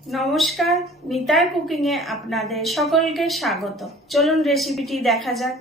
নমস্কার, নিতাই কুকিং এ আপনাদের সকলকে স্বাগত। চলুন রেসিপিটি দেখা যাক।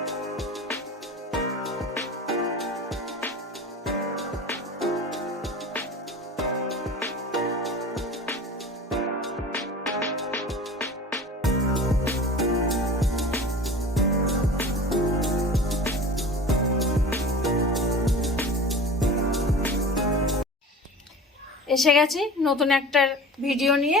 এসে গেছি নতুন একটা ভিডিও নিয়ে।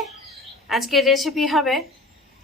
আজকের রেসিপি হবে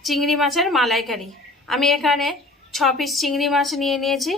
চিংড়ি মাছের মালাইকারি। আমি এখানে 6 পিস চিংড়ি মাছ নিয়েছি।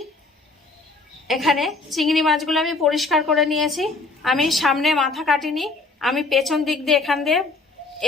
এখানে চিংড়ি মাছগুলো আমি পরিষ্কার করে নিয়েছি। আমি সামনে মাথা কাটিনি, আমি পেছন দিক দিয়ে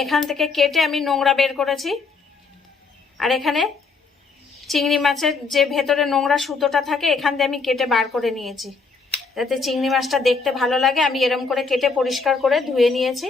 এখান থেকে কেটে আমি নোংরা বের করেছি। আর এখানে চিংড়ি মাছের যে ভেতরে নোংরা সুতোটা থাকে এখান দিয়ে আমি কেটে বার করে নিয়েছি, যাতে চিংড়ি মাছটা দেখতে ভালো লাগে। আমি এরম করে কেটে পরিষ্কার করে ধুয়ে নিয়েছি।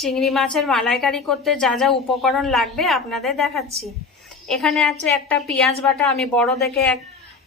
চিংড়ি মাছের মালাইকারি করতে যা যা উপকরণ লাগবে আপনাদের দেখাচ্ছি। এখানে আছে একটা পেঁয়াজ বাটা, আমি বড় দেখে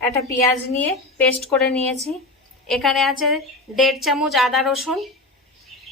একটা পেঁয়াজ নিয়ে পেস্ট করে নিয়েছি। এখানে আছে 1.5 চামচ আদা রসুন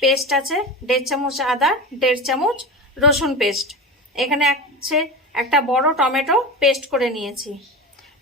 পেস্ট আছে, 1.5 চামচ আদা, 1.5 চামচ রসুন পেস্ট। এখানে আছে একটা বড় টমেটো পেস্ট করে নিয়েছি।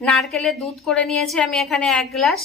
নারকেলের দুধ করে নিয়েছি আমি এখানে 1 গ্লাস।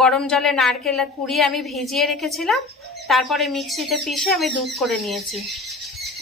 গরম জলে নারকেল কুড়িয়ে আমি ভিজিয়ে রেখেছিলাম, তারপরে মিক্সিতে পিষে আমি দুধ করে নিয়েছি।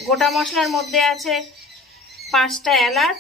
গোটা মশলার মধ্যে আছে 5টা এলাচ,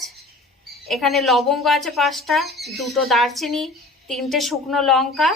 এখানে লবঙ্গ আছে 5টা, 2টো দারচিনি, 3টে শুকনো লঙ্কা,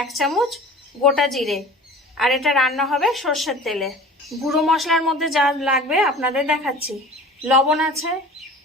1 চামচ গোটা জিরে। আর এটা রান্না হবে সর্ষের তেলে। গুঁড়ো মশলার মধ্যে যা লাগবে আপনাদের দেখাচ্ছি। লবণ আছে,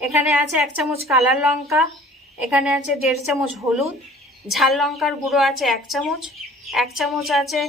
এখানে আছে 1 চামচ কালার লঙ্কা, এখানে আছে 1.5 চামচ হলুদ, ঝাল লঙ্কার গুঁড়ো আছে 1 চামচ, 1 চামচ আছে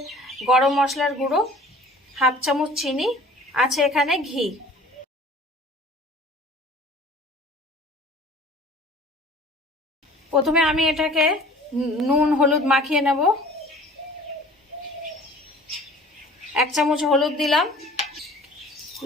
গরম মশলার গুঁড়ো, 1/2 চামচ চিনি আছে, এখানে ঘি। প্রথমে আমি এটাকে নুন হলুদ মাখিয়ে নেব। 1 চামচ হলুদ দিলাম,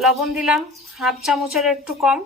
লবণ দিলাম 1/2 চামচের একটু কম।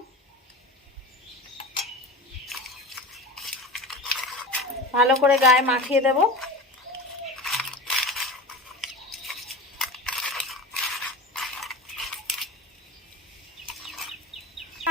ভালো করে গায়ে মাখিয়ে দেব।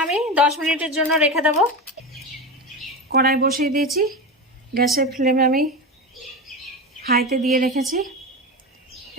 আমি 10 মিনিটের জন্য রেখে দেব। কড়াই বসিয়ে দিয়েছি, গ্যাসের ফ্লেমে আমি হাইতে দিয়ে রেখেছি।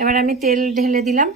এবার আমি তেল ঢেলে দিলাম।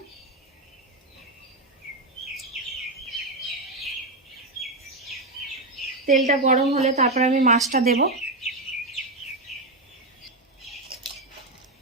তেলটা গরম হলে তারপর আমি মাছটা দেব।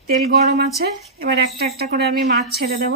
তেল গরম আছে, এবার একটা একটা করে আমি মাছ ছেড়ে দেব।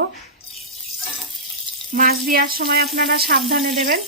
মাছ দেওয়ার সময় আপনারা সাবধানে দেবেন।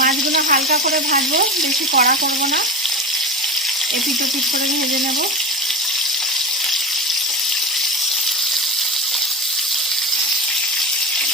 মাছগুলো হালকা করে ভাজবো, বেশি কড়া করব না, এপিট ওপিট করে ভেজে নেব।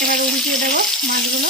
এবার উল্টিয়ে দেবো মাছগুলো।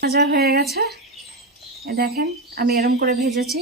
ভাজা হয়ে গেছে, দেখেন আমি এরম করে ভেজেছি।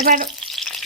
এবার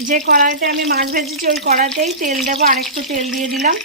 যে কড়াইতে আমি মাছ ভেজেছি ওই কড়াইতেই তেল দেবো। আরেকটু তেল দিয়ে দিলাম,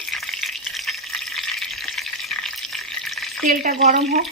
তেলটা গরম হোক।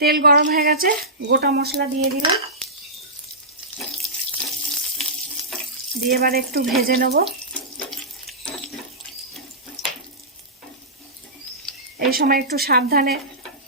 তেল গরম হয়ে গেছে, গোটা মশলা দিয়ে দিলাম, দিয়ে এবার একটু ভেজে নেব। এই সময় একটু সাবধানে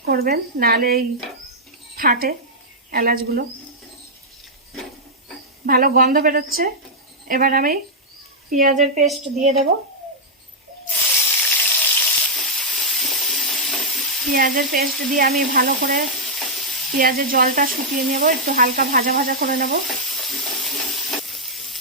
করবেন, নাহলে এই ফাটে এলাচগুলো। ভালো গন্ধ বেরোচ্ছে। এবার আমি পেঁয়াজের পেস্ট দিয়ে দেব। পেঁয়াজের পেস্ট দিয়ে আমি ভালো করে পেঁয়াজের জলটা শুকিয়ে নেব, একটু হালকা ভাজা ভাজা করে নেব।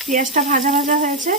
পেঁয়াজটা ভাজা ভাজা হয়েছে,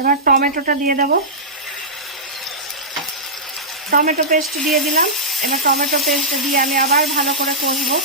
এবার টমেটোটা দিয়ে দেব। টমেটো পেস্ট দিয়ে দিলাম। এবার টমেটো পেস্ট দিয়ে আমি আবার ভালো করে কষবো।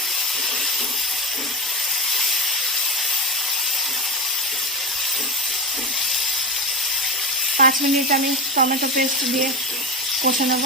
5 মিনিট আমি টমেটো পেস্ট দিয়ে কষে নেব।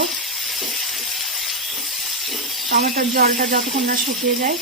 টমেটোর জলটা যতক্ষণ না শুকিয়ে যায়।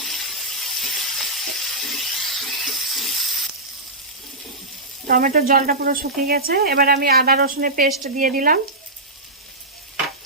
টমেটোর জলটা পুরো শুকিয়ে গেছে। এবার আমি আদা রসুনের পেস্ট দিয়ে দিলাম।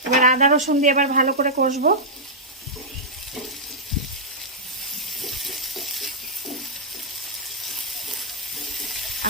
এবার আদা রসুন দিয়ে এবার ভালো করে কষবো।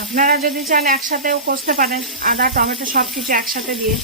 আপনারা যদি চান একসাথেও কষতে পারেন, আদা টমেটো সব কিছু একসাথে দিয়ে,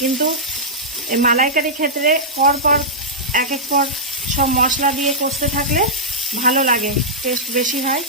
কিন্তু এই মালাইকারি ক্ষেত্রে পর এক পর সব মশলা দিয়ে কষতে থাকলে ভালো লাগে, টেস্ট বেশি হয়।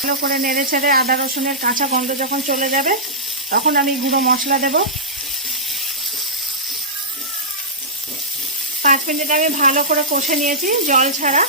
ভালো করে নেড়ে ছেড়ে আদা রসুনের কাঁচা গন্ধ যখন চলে যাবে তখন আমি গুঁড়ো মশলা দেব। 5 মিনিট আমি ভালো করে কষে নিয়েছি জল ছাড়া।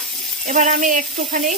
এবার আমি একটুখানি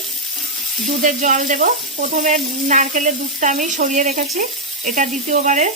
দুধের জল দেব। প্রথমে নারকেলের দুধটা আমি সরিয়ে রেখেছি, এটা দ্বিতীয়বারে।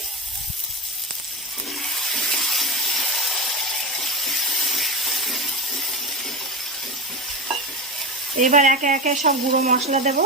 এবার একে একে সব গুঁড়ো মশলা দেব।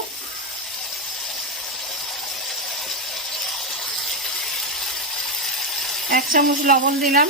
এক চামচ লবণ দিলাম,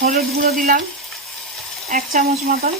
হলুদ গুঁড়ো দিলাম 1 চামচ মতন,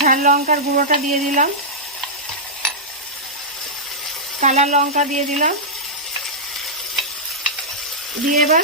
ঝাল লঙ্কার গুঁড়োটা দিয়ে দিলাম, কালা লঙ্কা দিয়ে দিলাম, দিয়ে এবার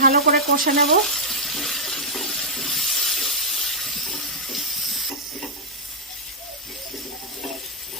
ভালো করে কষে নেব।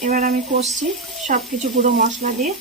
এবার আমি কষছি, সব কিছু গুঁড়ো মশলা দিয়ে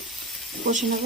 কষে নেব।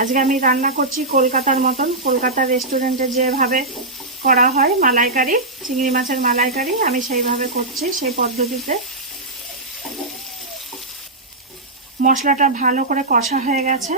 আজকে আমি রান্না করছি কলকাতার মতন, কলকাতার রেস্টুরেন্টে যেভাবে করা হয় মালাইকারি, চিংড়ি মাছের মালাইকারি, আমি সেইভাবে করছি, সেই পদ্ধতিতে। মশলাটা ভালো করে কষা হয়ে গেছে,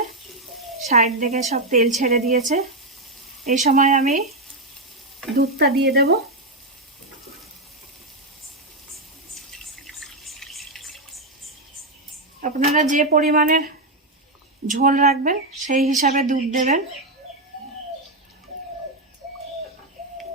সাইড থেকে সব তেল ছেড়ে দিয়েছে। এই সময় আমি দুধটা দিয়ে দেব। আপনারা যে পরিমাণের ঝোল রাখবেন সেই হিসাবে দুধ দেবেন।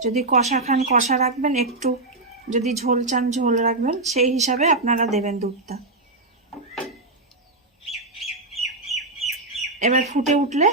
যদি কষা খান কষা রাখবেন, একটু যদি ঝোল চান ঝোল রাখবেন, সেই হিসাবে আপনারা দেবেন দুধটা। এবার ফুটে উঠলে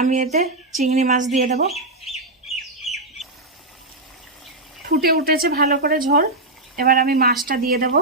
আমি এতে চিংড়ি মাছ দিয়ে দেব। ফুটে উঠেছে ভালো করে ঝোল, এবার আমি মাছটা দিয়ে দেব।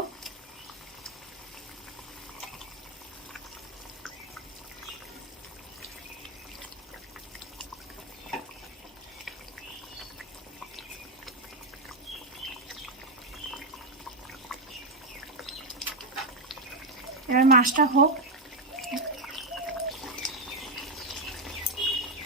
এবার মাছটা হোক।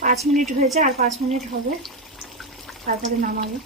5 মিনিট হয়েছে, আর 5 মিনিট হবে, তারপরে নামাবো।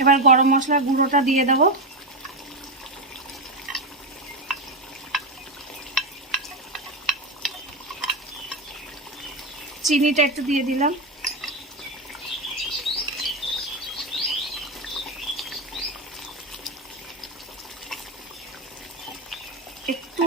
এবার গরম মশলার গুঁড়োটা দিয়ে দেব। চিনিটা একটু দিয়ে দিলাম। একটু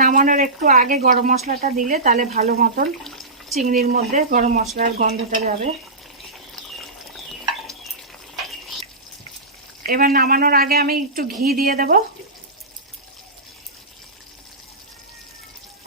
নামানোর একটু আগে গরম মশলাটা দিলে তাহলে ভালো মতন চিংড়ির মধ্যে গরম মশলার গন্ধটা যাবে। এবার নামানোর আগে আমি একটু ঘি দিয়ে দেব।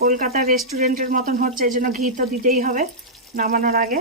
কলকাতার রেস্টুরেন্টের মতন হচ্ছে, এই জন্য ঘি তো দিতেই হবে নামানোর আগে।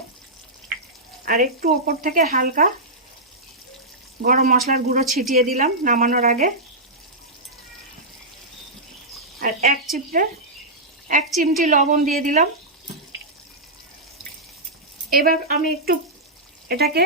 আর একটু ওপর থেকে হালকা গরম মশলার গুঁড়ো ছিটিয়ে দিলাম নামানোর আগে। আর এক চিমটি লবণ দিয়ে দিলাম। এবার আমি একটু এটাকে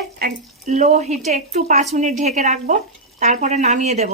লো হিটে একটু 5 মিনিট ঢেকে রাখবো, তারপরে নামিয়ে দেব।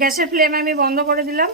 গ্যাসের ফ্লেম আমি বন্ধ করে দিলাম।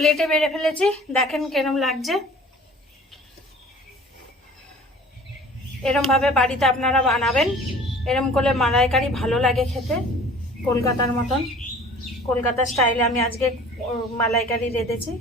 প্লেটে বেড়ে ফেলেছি, দেখেন কেরম লাগছে। এরম ভাবে বাড়িতে আপনারা বানাবেন, এরম করলে মালাইকারি ভালো লাগে খেতে, কলকাতার মতন, কলকাতা স্টাইলে আমি আজকে মালাইকারি রেঁধেছি।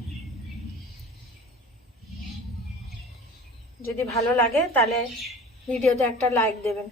যদি ভালো লাগে তাহলে ভিডিওতে একটা লাইক দেবেন।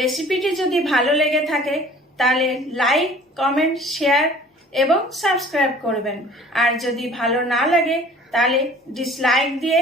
রেসিপিটি যদি ভালো লেগে থাকে তাহলে লাইক, কমেন্ট, শেয়ার এবং সাবস্ক্রাইব করবেন। আর যদি ভালো না লাগে তাহলে ডিসলাইক দিয়ে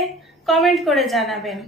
কমেন্ট করে জানাবেন।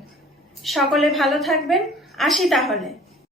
সকলে ভালো থাকবেন, আসি তাহলে।